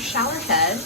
shower head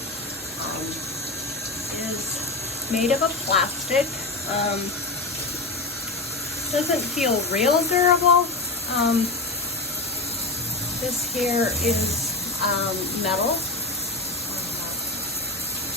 is made of a plastic. Doesn't feel real durable. This here is metal.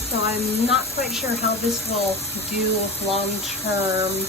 So I'm not quite sure how this will do long-term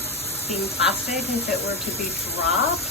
being plastic if it were to be dropped.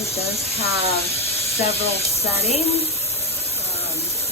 It does have several settings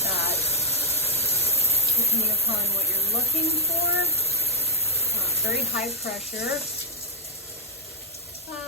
that, depending upon what you're looking for, very high pressure.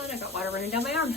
And I got water running down my arm.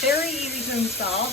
Very easy to install.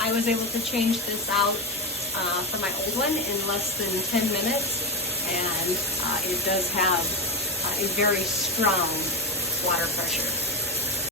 I was able to change this out for my old one in less than 10 minutes, and it does have a very strong water pressure.